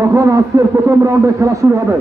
তখন আজকের প্রথম রাউন্ডে খেলা শুরু হবে।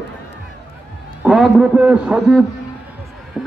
ক গ্রুপে সজীব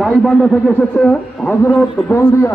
গাইবান্ধা থেকে এসেছে, হযরত বলদিয়া।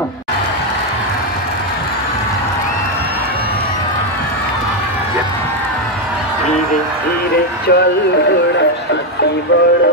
ধীরে ধীরে চল ঘোড়া অতি বড়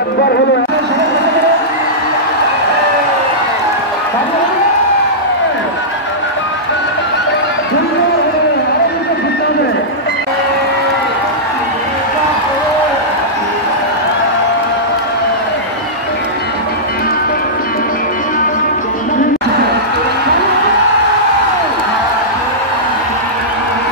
একবার হলো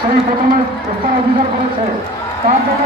সেই প্রথমে স্থান অধিকার করেছে, তারপরে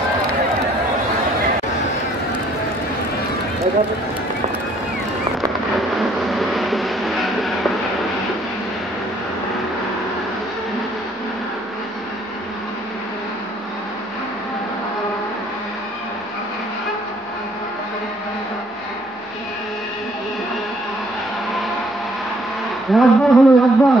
একবার হলো একবার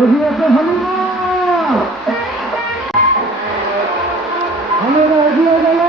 এগিয়েছে হালিমা এগিয়ে গেল।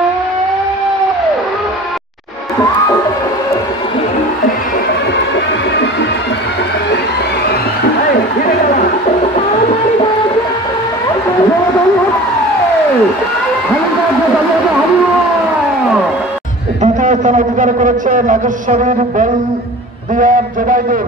দ্বিতীয় স্থান অধিকার করেছে নাগেশ্বরীর বলদিয়া জোবাইদুল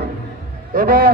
এবং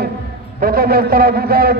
প্রথম স্থান অধিকার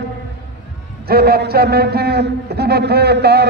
যে বাচ্চা মেয়েটি ইতিমধ্যে তার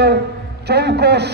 চৌকস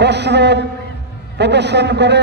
কসরত প্রদর্শন করে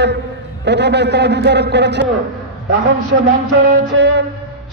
প্রথম স্থান অধিকার করেছে। এখন সে মঞ্চে রয়েছে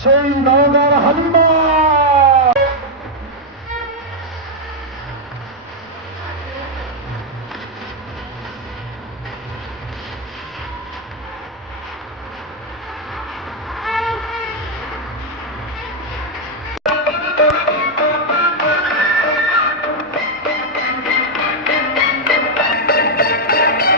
সেই নওগাঁর হালিমা।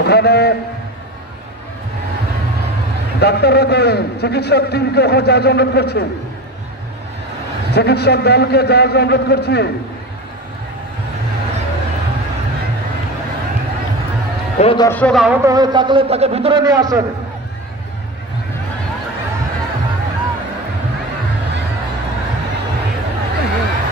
ওখানে ডাক্তাররা করে চিকিৎসক টিমকে ওখানে যাওয়ার অনুরোধ করছি, চিকিৎসক দলকে যাওয়ার অনুরোধ করছি। কোন দর্শক আহত হয়ে থাকলে তাকে ভিতরে নিয়ে আসেন।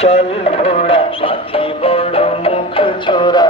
चल घोड़ा साथी बड़ो मुख छोरा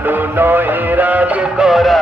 ভালো নয় রাগ করা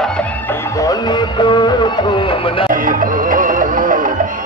জীবনে প্রথম নাই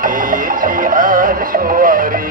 পেয়েছি আজ সোয়ারি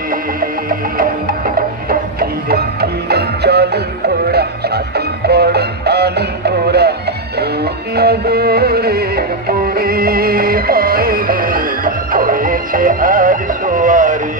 ধীরে ধীরে চল ঘোরা সাথী বড় আনি ঘোরা রূপনগরের পুরী হয় রে হয়েছে আজ সোয়ারি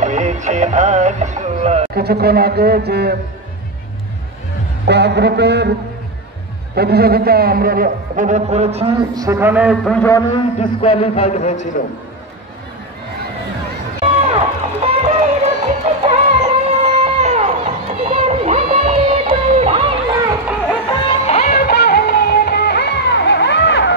হয়েছে আজ সোয়ারি। কিছুক্ষণ আগে যে গ্রুপের প্রতিযোগিতা আমরা উপভোগ করেছি সেখানে দুজনই ডিসকোয়ালিফাইড হয়েছিল।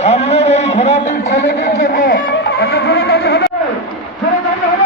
সামনের এই ঘোড়াটির ছেলেদের জন্য একটা জোরে তালি হবে, জোরে তালি হবে।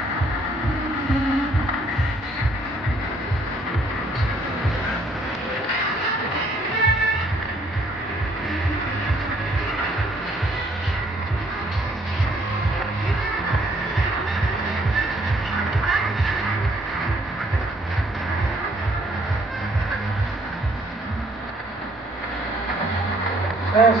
Yes,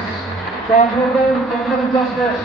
Transformer, Transformer Justice.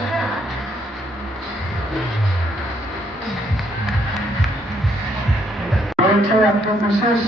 Later after Mrs.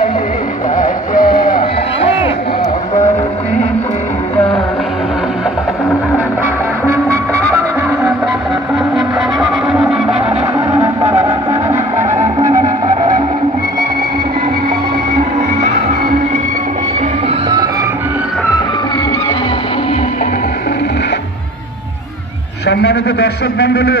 সম্মানিত দর্শক মন্ডলী,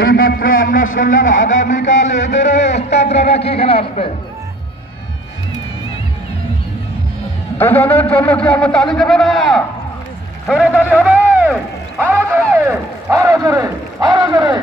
এইমাত্র আমরা শুনলাম আগামীকাল এদেরও ওস্তাদরা নাকি এখানে আসবে। দুজনের জন্য কি আমরা তালি দেবো না? জোরে তালি হবে, আরো জোরে, আরো জোরে, আরো জোরে।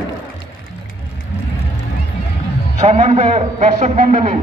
সম্মানিত দর্শক মন্ডলী,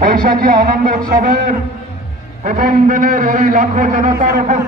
বৈশাখী আনন্দ উৎসবের প্রথম দিনের ওই লাখো জনতার উপর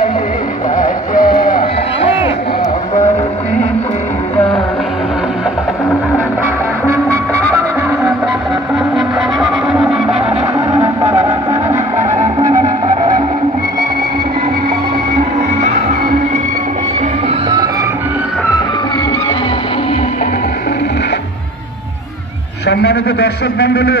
সম্মানিত দর্শক মন্ডলী,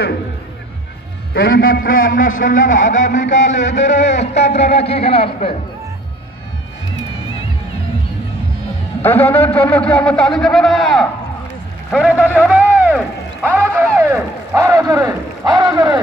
এইমাত্র আমরা শুনলাম আগামীকাল এদেরও ওস্তাদরা নাকি এখানে আসবে। দুজনের জন্য কি আমরা তালি দেবো না? জোরে তালি হবে, আরো জোরে, আরো জোরে, আরো জোরে।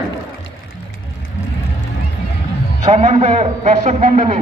সম্মানিত দর্শক মন্ডলী,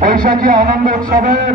বৈশাখী আনন্দ উৎসবের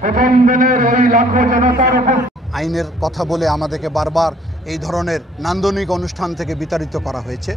প্রথম দিনের এই লাখো জনতার উপর আইনের কথা বলে আমাদেরকে বারবার এই ধরনের নান্দনিক অনুষ্ঠান থেকে বিতাড়িত করা হয়েছে।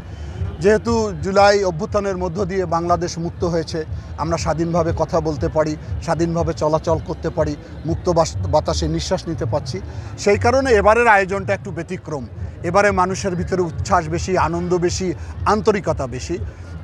যেহেতু জুলাই অভ্যুত্থানের মধ্য দিয়ে বাংলাদেশ মুক্ত হয়েছে, আমরা স্বাধীনভাবে কথা বলতে পারি, স্বাধীনভাবে চলাচল করতে পারি, মুক্ত বাতাসে নিঃশ্বাস নিতে পারছি। সেই কারণে এবারের আয়োজনটা একটু ব্যতিক্রম। এবারে মানুষের ভিতরে উচ্ছ্বাস বেশি, আনন্দ বেশি, আন্তরিকতা বেশি।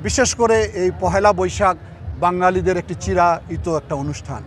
বিশেষ করে এই পহেলা বৈশাখ বাঙালিদের একটি চিরায়িত একটা অনুষ্ঠান।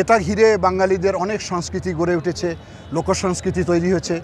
এটা ঘিরে বাঙালিদের অনেক সংস্কৃতি গড়ে উঠেছে, লোকসংস্কৃতি তৈরি হয়েছে,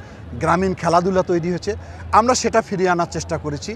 গ্রামীণ খেলাধুলা তৈরি হয়েছে। আমরা সেটা ফিরিয়ে আনার চেষ্টা করেছি।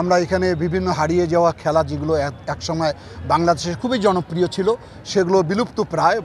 আমরা এখানে বিভিন্ন হারিয়ে যাওয়া খেলা, যেগুলো একসময় বাংলাদেশে খুবই জনপ্রিয় ছিল, সেগুলো বিলুপ্ত প্রায়,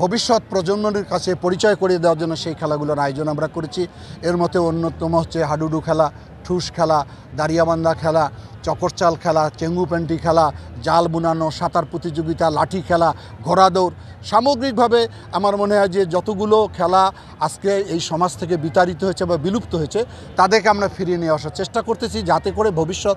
ভবিষ্যৎ প্রজন্মের কাছে পরিচয় করিয়ে দেওয়ার জন্য সেই খেলাগুলোর আয়োজন আমরা করেছি। এর মধ্যে অন্যতম হচ্ছে হাডুডু খেলা, ঠুস খেলা, দাঁড়িয়াবান্ধা খেলা, চকরচাল খেলা, চেঙ্গু প্যান্টি খেলা, জাল বুনানো, সাঁতার প্রতিযোগিতা, লাঠি খেলা, ঘোড়া দৌড়। সামগ্রিকভাবে আমার মনে হয় যে যতগুলো খেলা আজকে এই সমাজ থেকে বিতাড়িত হয়েছে বা বিলুপ্ত হয়েছে, তাদেরকে আমরা ফিরিয়ে নিয়ে আসার চেষ্টা করতেছি, যাতে করে ভবিষ্যৎ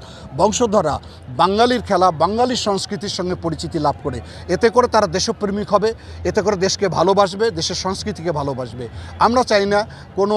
বংশধররা বাঙালির খেলা, বাঙালির সংস্কৃতির সঙ্গে পরিচিতি লাভ করে। এতে করে তারা দেশপ্রেমিক হবে, এতে করে দেশকে ভালোবাসবে, দেশের সংস্কৃতিকে ভালোবাসবে। আমরা চাই না কোনো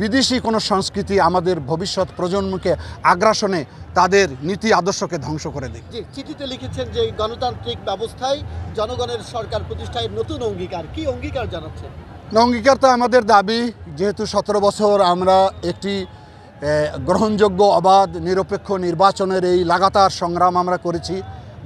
বিদেশি কোনো সংস্কৃতি আমাদের ভবিষ্যৎ প্রজন্মকে আগ্রাসনে তাদের নীতি আদর্শকে ধ্বংস করে দেয়। জি, চিঠিতে লিখেছেন যে গণতান্ত্রিক ব্যবস্থায় জনগণের সরকার প্রতিষ্ঠায় নতুন অঙ্গীকার। কি অঙ্গীকার জানাচ্ছেন? অঙ্গীকার তো আমাদের দাবি, যেহেতু 17 বছর আমরা একটি গ্রহণযোগ্য, অবাধ, নিরপেক্ষ নির্বাচনের এই লাগাতার সংগ্রাম আমরা করেছি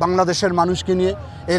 বাংলাদেশের মানুষকে নিয়ে। এই